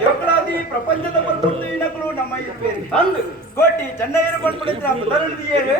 ಜೋಕುಲಾದಿ ಪ್ರಪಂಚದ ಬರ್ಬಿಟ್ಟು ಇಣಕಲು ನಮ್ಮ ಇರುವೇರು ಕೋಟಿ ಚೆನ್ನೈರು ಬಂದ್ಬಿಡಿದ್ರೆ ಮೊದಲನೇದಿಯೇರು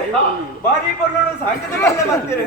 ಬಾರಿ ಬರ್ಲೋಡು ಸಾಂಗತಿಕಲ್ಲೇ ಮಾಡ್ತೀರಿ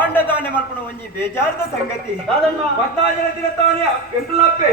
ಆಂಡದಾನೆ ಮಾಡ್ಕೊಂಡು ಒಂಜಿ ಬೇಜಾರದ ಸಂಗತಿ 14 ದಿನ ತಾನೇ ಎಂಟುಲಪ್ಪೆ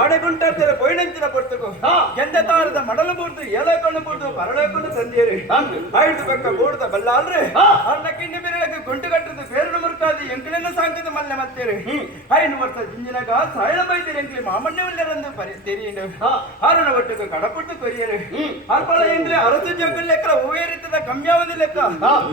ಮಡೆಗುಂಟರ್ತಾರೆ ಪೊಯ್ನಂಚಿನ ಪೊರ್ತಕು ಎಂದ ತಾರದ ಮಡಲು ಬೂರ್ದು ಏಳಕೊಂಡು ಬೂರ್ದು ಪರಳಕೊಂಡು ತಂದೇರಿ ಐದು ಬೆಕ್ಕ ಬೂಡ್ದ ಬಲ್ಲ ಅಲ್ರಿ ಅರ್ಧ ಕಿಂಡಿ ಬೆರಳಕ್ಕೆ ಗುಂಟು ಕಟ್ಟದು ಬೇರನ ಮುರ್ಕಾದಿ ಎಂಕಲನ್ನ ಸಾಂಕದ ಮಲ್ಲೆ ಮತ್ತೇರಿ 5 ವರ್ಷ ಜಿಂಜಿನಾಗ ಸಾಯಳ ಬೈದಿರಿ ಎಂಕ್ಲಿ ಮಾಮಣ್ಯವಲ್ಲರಂದು ಪರಿಸ್ಥಿತಿ ಆರಣ ಒಟ್ಟಿಗೆ ಕಡಪಟ್ಟು ಕೊರಿಯರು ಅರ್ಪಳ ಎಂದ್ರೆ ಅರಸು ಜೋಕಲ್ ಲೆಕ್ಕ ಹೂವೇರಿತದ ಕಮ್ಯಾವಧಿ ಲೆಕ್ಕ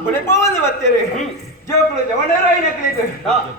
ಕುಳಿಪವದು ಬತ್ತೇರಿ ಜೋಕುಳು ಜವಣರಾಯಿನ ಕ್ಲಿಕ್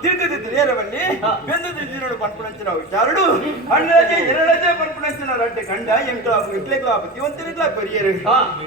ತಿರುಗದು ತಿಳಿಯರವಲ್ಲಿ ಬೆಂದು ತಿರುಗಿನೋಡು ಪಂಪುಣಂಚಿನ ವಿಚಾರಡು ಹಣ್ಣರಜೆ ಎರಡಜೆ ಪಂಪುಣಂಚಿನ ರಡ್ಡೆ ಕಂಡ ಎಂಕ್ಲ ಇಟ್ಲೆಕ್ಲ ಬುದ್ಧಿವಂತರಿಗ್ಲ ಕೊರಿಯರು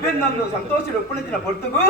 ಬೆನ್ನೊಂದು ಸಂತೋಷ ಉಪ್ಪುಣಂಚಿನ ಪೊರ್ತುಗು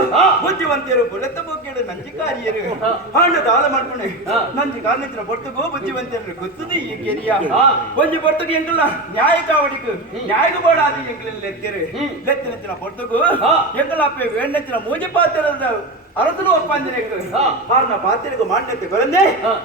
ಬುದ್ಧಿವಂತರು ಬುಲೆತ್ತ ಬೋಕಿಯಡು ನಂಜಿಕಾರಿಯರು ಹಣ್ಣು ದಾಳ ಮಾಡ್ಕೊಂಡೆ ನಂಜಿ ಕಾರಣಂಚಿನ ಪೊರ್ತುಗು ಬುದ್ಧಿವಂತರು ಗೊತ್ತದು ಈ ಕೆರಿಯ ಒಂಜಿ ಪೊರ್ತುಗು ಎಂಕಲ್ಲ ನ್ಯಾಯ ಕಾವಡಿಗೂ ನ್ಯಾಯಗೂ ಬೋಡಾದಿ ಎಂಕಲಲ್ಲಿ ಲೆತ್ತರು ಲೆತ್ತಿನಂಚಿನ ಪೊರ್ತುಗು ಎಂಕಲ ಅಪ್ಪೆ ವೇಣ್ಣಂಚಿನ ಮೂಜಿ ಪಾತ್ರದ ಅರಸನು ಒಪ್ಪಂದಿರೇಕು ಆರ್ನ ಪಾತ್ರೆಗೂ ಮಾನ್ಯತೆ ಕೊರಂದೆ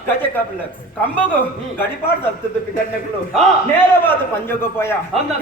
ಗಜ ಕಪಿಲ ಕಂಬಗು ಗಡಿಪಾಡು ತರ್ತದ್ದು ಪಿತಣ್ಣಗಳು ನೇರವಾದ ಪಂಜೋಗ ಪೋಯ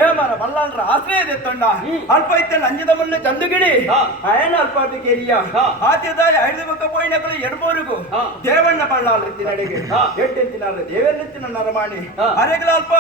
ಹೇಮರ ಬಲ್ಲಾಂದ್ರ ಆಶ್ರಯದೆತ್ತೊಂಡ ಅಲ್ಪ ಇತ್ತ ಅಂಜದ ಮುನ್ನ ಚಂದುಗಿಡಿ ಅಯನ ಅಲ್ಪಾದ ಕೇರಿಯ ಆದ್ಯದಾಯ 5 ಬಕ್ಕ ಪೋಯಿನಗಳು ಎಡಬೋರಿಗೂ ದೇವಣ್ಣ ಬಳ್ಳಾಲ ರೀತಿ ನಡೆಗೆ ಎಂಟೆಂಚಿನ ದೇವೆನ್ನೆಚ್ಚಿನ ನರಮಾಣಿ ಅರೆಗಳ ಅಲ್ಪ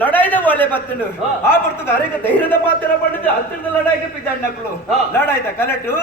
ಲಡಾಯಿದ ಒಲೆ ಬತ್ತನು ಆ ಬರ್ತದ ಅರೆಗ ಧೈರ್ಯದ ಪಾತ್ರ ಪಡೆದು ಹತ್ತಿರದ ಲಡಾಯಿಗೆ ಪಿತಣ್ಣಗಳು ಲಡಾಯಿದ ಕಲಟು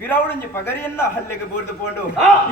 ವಿರಾವಣಂಜಿ ಪಗರಿಯನ್ನ ಹಲ್ಲೆಗೆ ಬೂರ್ದು ಪೋಂಡು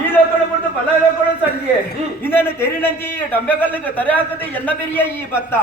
ಈ ಲೋಕಡು ಬುರ್ದು ಬಲ ಲೋಕಡು ಸಂಜೆ ಇನ್ನೇನು ತೆರಿನಂಜಿ ಡಂಬೆಗಲ್ಲಿಗೆ ತರೆ ಹಾಕದೆ ಎನ್ನ ಬೆರಿಯ ಈ ಬತ್ತ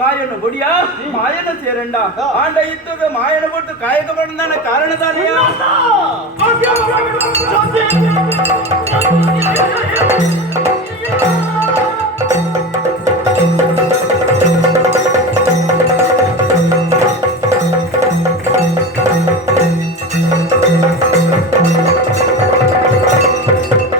ಕಾಯನು ಬುಡಿಯ ಮಾಯನ ಸೇರಂಡ ಆಂಡ ಇತ್ತು ಮಾಯನ ಬುಡ್ದು ಕಾಯಕ ಬಣ್ಣ ಕಾರಣದಾನೆಯ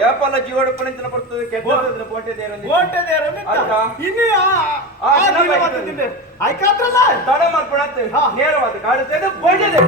ಯಾಪಲ್ಲ ಜೀವಡ ಪಣಿಂಚನ ಬರ್ತದೆ ಕೆಟ್ಟ ತಡ ಮಾಡ್ಕೊಳತ್ತೆ ನೇರವಾದ ಕಾಡುತ್ತೆ ಬೋಟದೆ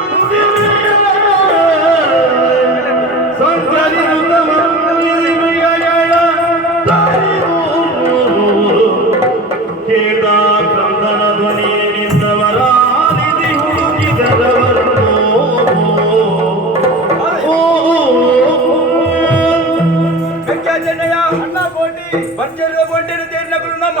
ಏನಯ್ಯ ಅಣ್ಣ ಕೋಟಿ ಬರ್ಜರ ಬೋಟಿನ ತೇರಿನಗಳು ನಮ್ಮ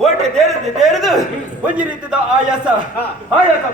ಬೋಟೆ ತೇರಿದು ಒಂಜಿ ರೀತಿದ ಆಯಾಸ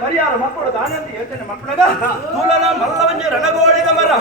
ಪರಿಹಾರ ಮಕ್ಕಳು ಆನಂದ ಯೋಚನೆ ಮಕ್ಕಳಾಗ ತುಲನ ಮಲ್ಲ ಒಂಜಿ ರಣಗೋಳಿದ ಮರ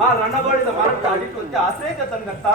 ಆ ರಣಗೋಳಿದ ಮರಕ್ಕೆ ಅಡಿಕೊಂತೆ ಆಶ್ರಯ ತಂಗತ್ತ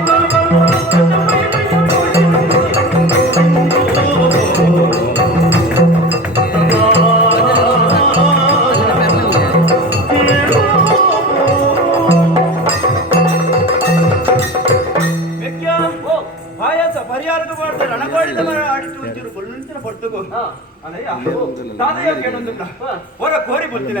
ಹೊರ ಕೋರಿ ಬರ್ತಿಲ್ಲ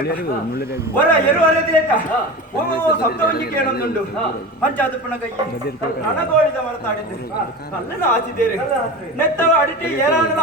ಹೊರ ಎರು ಅರದಿಲೆಕ್ಕ ಸಪ್ತ ಒಂಜಿ ಕೇಳೊಂದುಂಡು ಪಂಚಾಯತ್ ಪುನಃ ರಣಗೋಳಿದ ಮರತಾಡಿದ್ದು ಅಲ್ಲನ ಆಚಿದ್ದೇರಿ ನೆತ್ತವ ಅಡಿಟಿ ಏರಾದ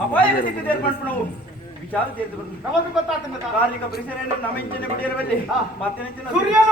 ಅಪಾಯ ಸಿಕ್ಕಿದ್ದೇರು ಪಂಪಣವು ವಿಚಾರ ತೀರ್ದು ಬಂದು ನಮಗೆ ಗೊತ್ತಾಗ್ತದೆ ಕಾರ್ಮಿಕ ಪರಿಸರ ನಮ್ಮ ಇಂಚನೆ ಬಿಡಿರಬಲ್ಲಿ ಮತ್ತೆ ಸೂರ್ಯನ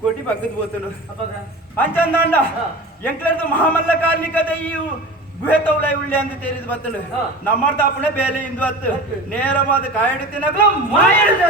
ಕೋಟಿ ಬಗ್ಗದ್ ಬೋತನು ಅಂಚಂದಾಂಡ ಎಂಕ್ಲರ್ದು ಮಹಾಮಲ್ಲ ಕಾರ್ಮಿಕದ ಈ ಗುಹೆ ತೌಳ ಉಳ್ಳಿ ಅಂತ ತೇರಿದ್ ಬತ್ತಲು ನಮ್ಮರ್ದ ಅಪ್ಪಣೆ ಬೇಲೆ ಇಂದು ಹತ್ತು ನೇರವಾದ ಕಾಯಿಡುತ್ತಿನಾಗ್ಲ ಮಾಯಿಡ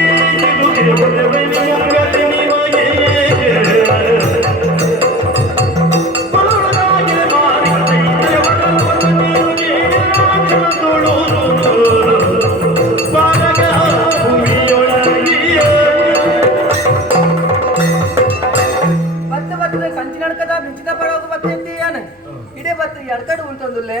ಎಡ್ಕಡೆ ಉಳ್ತಂದುಲ್ಲೆ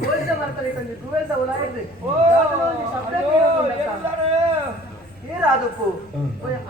ಗೋಲ್ದ ಮರ್ತಲೆ ಕಂದು ಗುವೆಲ್ದ ಉಲಾಯಿದ್ರಿ ಏರಾದಪ್ಪು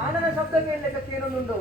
ಆನನ ಶಬ್ದ ಕೇಳಲಿಕ್ಕೆ ಏನೊಂದು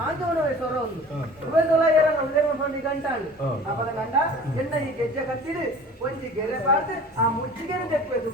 ಆಂತವನವೇ ಸ್ವರ ಒಂದು ಗುವೆಲ್ದ ಉಲ ಏರ ಒಂದೇ ಒಂದು ಗಂಟಾಂಡು ಅಪದ ಗಂಡ ಎಣ್ಣ ಈ ಗೆಜ್ಜೆ ಕತ್ತಿಡು ಒಂಜಿ ಗೆರೆ ಪಾರ್ದು ಆ ಮುಚ್ಚಿಗೆನೆ ತೆಕ್ಬೇಕು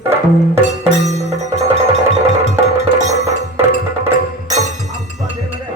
ಅಪ್ಪ ದೇವರೇ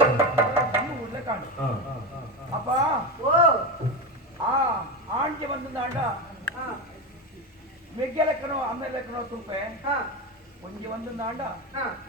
ಉಳ್ಳೆ ಕಾಣು ಅಪ್ಪ ಓ ಆಂಟಿ ಬಂದ ಅಂಡ ಮೆಗ್ಗೆ ಲೆಕ್ಕನೋ ಅಮ್ಮ ಲೆಕ್ಕನೋ ತುಪ್ಪೆ ಒಂಜಿ ಒಂದು ಅಂಡ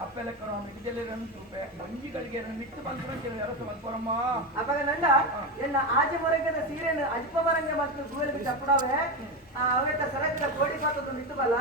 ಅಪ್ಪ ಲೆಕ್ಕನೋ ಮೆಗ್ಗೆಲೆ ತುಪ್ಪೆ ಒಂಜಿಗಳಿಗೆ ಮಿಟ್ಟು ಬಂತು ಎರಸ ಬಂದ್ಕೊರಮ್ಮ ಅಪ್ಪ ನಂಡ ಎನ್ನ ಆಜೆ ಮೊರಗದ ಸೀರೆನ ಅಜ್ಪ ಬರಂಗೆ ಮತ್ತು ಗುವೆಲ್ಗೆ ಚಪ್ಪಡಾವೆ ಅವೇತ ಸರಕದ ಕೋಡಿ ಪಾತದ ಮಿಟ್ಟು ಬಲ್ಲ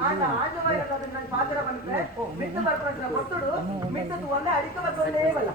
ಆಂಡ ಆಜೆ ಮೊರಗದ ನನ್ನ ಪಾತ್ರ ಬಂದ್ರೆ ಮಿಟ್ಟು ಬರ್ಕೊಂಡು ಕೊತ್ತುಡು ಮಿಟ್ಟದು ಒಂದೇ ಅಡಿಕ ಬರ್ಕೊಂಡೇ ಬಲ್ಲ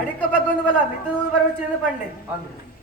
ಅಡಿಕ ಬಗ್ಗೊಂದು ಬಲ ಮಿತ್ತು ಬರಚಿನ ಪಂಡೆ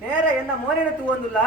ನೇರ ಎನ್ನ ಮೋರಿನ ತೂವೊಂದುಲ್ಲ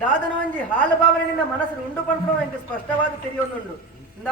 ದಾದನ ಒಂಜಿ ಹಾಲು ಭಾವನೆಯಿಂದ ಮನಸ್ಸು ಉಂಡು ಪಂಪಣ ಎಂಕ ಸ್ಪಷ್ಟವಾದ ತೆರೆಯೊಂದುಂಡು ಇಂದ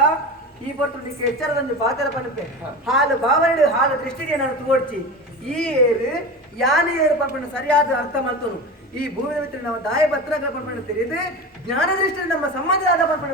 ಈ ಬರ್ತು ನಿಕ್ಕೆ ಎಚ್ಚರದೊಂದು ಪಾತ್ರ ಪನಪೆ ಹಾಲು ಭಾವನೆ ಹಾಲು ದೃಷ್ಟಿಗೆ ನಾನು ತೋಡ್ಚಿ ಈ ಏರು ಯಾನೆ ಏರು ಪಂಪಣ ಸರಿಯಾದ ಅರ್ಥ ಮಾಡ್ತೋನು ಈ ಭೂಮಿ ಮಿತ್ರ ನಮ್ಮ ದಾಯ ಪತ್ರಗಳ ಪಂಪಣ ತೆರೆದು ಜ್ಞಾನ ದೃಷ್ಟಿ ನಮ್ಮ ಸಂಬಂಧದ ಪಂಪಣ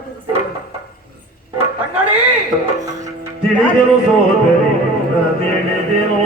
ತಿಳಿದೆನು ಸೋದರಿ ತಿಳಿದೆನು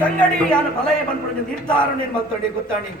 ತಂಗಡಿ ಯಾನು ಫಲಯ ಬಂದ್ಬಿಡ ನಿರ್ಧಾರ ಮಲ್ತೊಂಡಿ ಗೊತ್ತಾಣಿ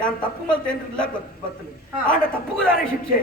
ಯಾನ್ ತಪ್ಪು ಮಲ್ತೇನ್ರಿಲ್ಲ ಬತ್ತಲು ಆಂಡ ತಪ್ಪುಗುದಾನೆ ಶಿಕ್ಷೆ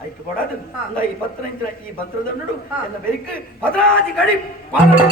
ಐಕ್ ಕೊಡದು ಹಾ. ಈ ಪತ್ರ ಇಂಚಿನ ಈ ಮಂತ್ರದ ನೋಡು ಹಾ. ಎನ್ನ ಬೆರಿಕ್ ಭದ್ರಾದಿ ಗಡಿ ಪಾಲನ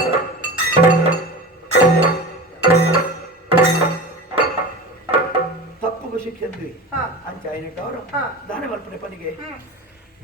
ತಪ್ಪುಗೂ ಶಿಕ್ಷೆ ಹಾ. ಅಂಚ ಐನಟ್ಟವರು ಹಾ. ದಾನ ಮಲ್ಪನೆ ಪನಿಗೆ ಹ್ಮ್.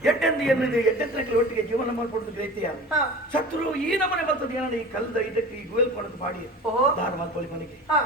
ಎಟ್ಟೆಂದು ಎನ್ನುವುದು ಎಟ್ಟೆತ್ತರಕ್ಕೆ ಒಟ್ಟಿಗೆ ಜೀವನ ಮಾಡ್ಕೊಡುದು ಬೇತಿಯ ಹಾ. ಶತ್ರು ಈ ನಮನೆ ಬರ್ತದೆ ಏನಾದ್ರು ಈ ಕಲ್ಲದ ಇದಕ್ಕೆ ಈ ಗುವೆಲ್ ಕೊಡದು ಮಾಡಿ ಓಹೋ. ದಾನ ಮಲ್ಪೊಳಿ ಮನೆಗೆ ಹಾ.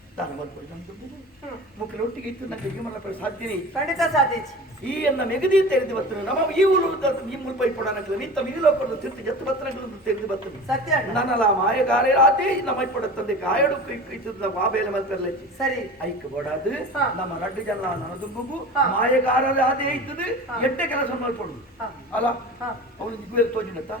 ದಾನ ಮಲ್ಪೊಳಿ ನಮ್ದು ಹ್ಮ್. ಮುಖ್ಯರೊಟ್ಟಿಗೆ ಇತ್ತು ನನಗೆ ಜೀವನ ಮಾಡ್ಕೊಳ್ಳೋ ಸಾಧ್ಯನೇ ಖಂಡಿತ ಸಾಧಿಸಿ ಈ ಎನ್ನ ಮೆಗದಿ ತೆರೆದು ಬರ್ತದೆ ನಮ್ಮ ಈ ಊರು ಈ ಮುಲ್ಪೈ ಪೊಡನಕ್ಲ ನಿಂತ ಮಿಗಿಲೋಕೊಂಡು ತಿರ್ತಿ ಜತ್ತು ಬತ್ತನಗಳನ್ನು ತೆರೆದು ಬರ್ತದೆ ಸತ್ಯ ಅಣ್ಣ ನನ್ನಲ್ಲ ಮಾಯಗಾರೆ ರಾತೆ ನಮ್ಮ ಪಡತ್ತಂದೆ ಕಾಯಡು ಇತ್ತು ಬಾಬೇಲೆ ಮಲ್ಪೆಲ್ಲ ಸರಿ ಐಕ್ ಬೋಡಾದು ಹಾ. ನಮ್ಮ ರಡ್ಡು ಜನ ನನದುಂಬು ಹಾ. ಮಾಯಗಾರರ ಅದೇ ಇದ್ದದು ಹಾ. ಎಡ್ಡೆ ಕೆಲಸ ಮಾಡ್ಕೊಡುದು ಹಾ. ಅಲ್ಲ ಹಾ. ಅವನು ಗುವೆಲ್ ತೋಜಿನತ್ತ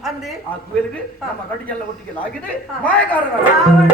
ಅಂದೆ ಆ ಗುವೆಲ್ಗೆ ಹಾ. ನಮ್ಮ ರಡ್ಡು ಜನ ಒಟ್ಟಿಗೆ ಆಗಿದೆ ಹಾ. ಮಾಯಗಾರರ ರಾವಣ